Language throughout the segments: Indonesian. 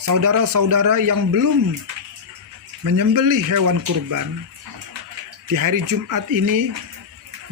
saudara-saudara yang belum menyembelih hewan kurban di hari Jumat ini,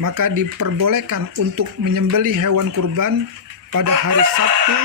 maka diperbolehkan untuk menyembelih hewan kurban pada hari Sabtu,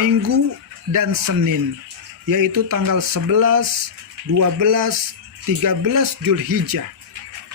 Minggu, dan Senin, yaitu tanggal 11, 12, 13 Zulhijjah.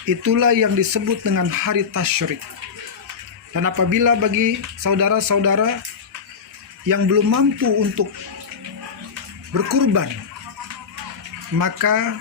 Itulah yang disebut dengan hari tasyrik. Dan apabila bagi saudara-saudara yang belum mampu untuk berkurban, maka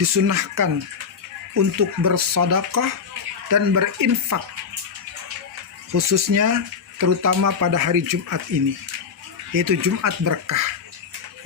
disunahkan untuk bersedekah dan berinfak, khususnya terutama pada hari Jumat ini, yaitu Jumat berkah.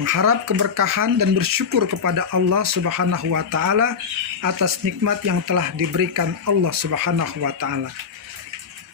Mengharap keberkahan dan bersyukur kepada Allah Subhanahu wa Ta'ala atas nikmat yang telah diberikan Allah Subhanahu wa Ta'ala.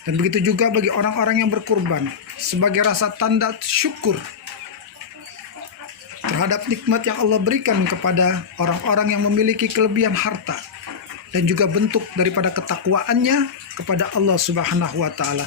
Dan begitu juga bagi orang-orang yang berkurban, sebagai rasa tanda syukur terhadap nikmat yang Allah berikan kepada orang-orang yang memiliki kelebihan harta, dan juga bentuk daripada ketakwaannya kepada Allah Subhanahu wa Ta'ala.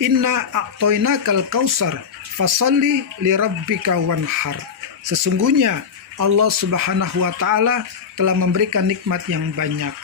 Inna a'toinakal kausar fasalli lirabbika wanhar. Sesungguhnya Allah Subhanahu wa Ta'ala telah memberikan nikmat yang banyak,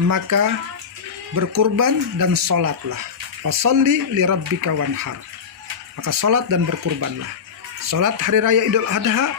maka berkurban dan sholatlah. Fasalli lirabbika wanhar. Maka sholat dan berkurbanlah. Sholat hari raya Idul Adha,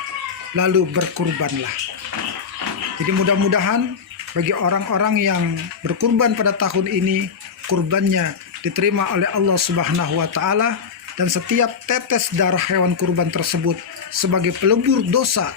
lalu berkurbanlah. Jadi mudah-mudahan bagi orang-orang yang berkurban pada tahun ini, kurbannya diterima oleh Allah Subhanahu wa Ta'ala, dan setiap tetes darah hewan kurban tersebut sebagai pelebur dosa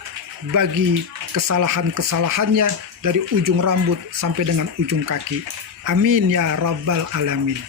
bagi kesalahan-kesalahannya dari ujung rambut sampai dengan ujung kaki. Amin ya rabbal alamin.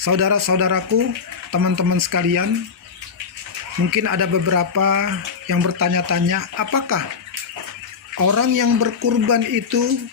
Saudara-saudaraku, teman-teman sekalian, mungkin ada beberapa yang bertanya-tanya, apakah orang yang berkurban itu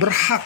berhak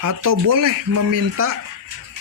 atau boleh meminta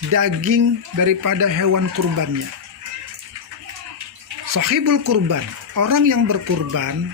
daging daripada hewan kurbannya? Sahibul kurban, orang yang berkurban,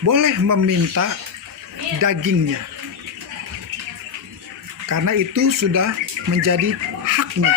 boleh meminta dagingnya, karena itu sudah menjadi haknya.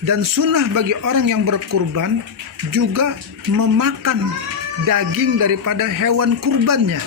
Dan sunnah bagi orang yang berkurban juga memakan daging daripada hewan kurbannya.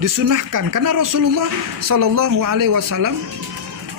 Disunahkan karena Rasulullah Shallallahu Alaihi Wasallam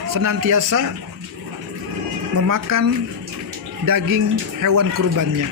senantiasa memakan daging hewan kurbannya.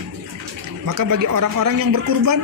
Maka bagi orang-orang yang berkurban,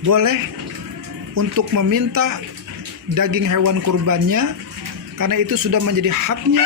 boleh untuk meminta daging hewan kurbannya, karena itu sudah menjadi haknya,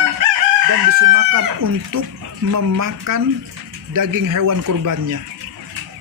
dan disunahkan untuk memakan daging hewan kurbannya.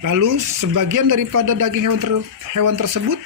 Lalu sebagian daripada daging hewan tersebut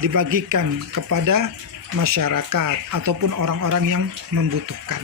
dibagikan kepada masyarakat ataupun orang-orang yang membutuhkan.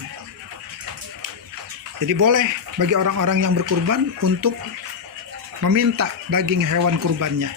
Jadi boleh bagi orang-orang yang berkurban untuk meminta daging hewan kurbannya.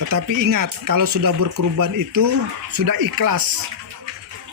Tetapi ingat, kalau sudah berkurban itu sudah ikhlas.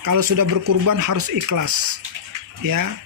Kalau sudah berkurban harus ikhlas, ya.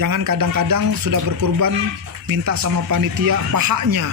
Jangan kadang-kadang sudah berkurban minta sama panitia pahanya,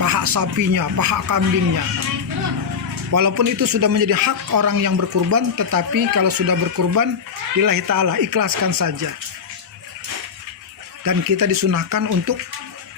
paha sapinya, paha kambingnya. Walaupun itu sudah menjadi hak orang yang berkurban, tetapi kalau sudah berkurban, lillahi ta'ala, ikhlaskan saja. Dan kita disunahkan untuk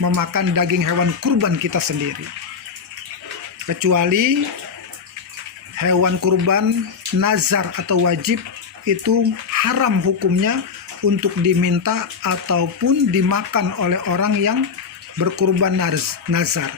memakan daging hewan kurban kita sendiri. Kecuali hewan kurban nazar atau wajib, itu haram hukumnya untuk diminta ataupun dimakan oleh orang yang berkurban nazar.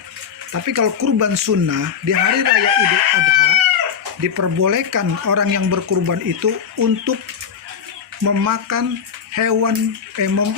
Tapi kalau kurban sunnah di hari raya Idul Adha, diperbolehkan orang yang berkurban itu untuk memakan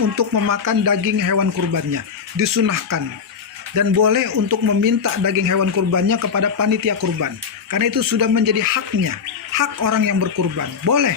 untuk memakan daging hewan kurbannya, disunahkan. Dan boleh untuk meminta daging hewan kurbannya kepada panitia kurban, karena itu sudah menjadi haknya, hak orang yang berkurban. Boleh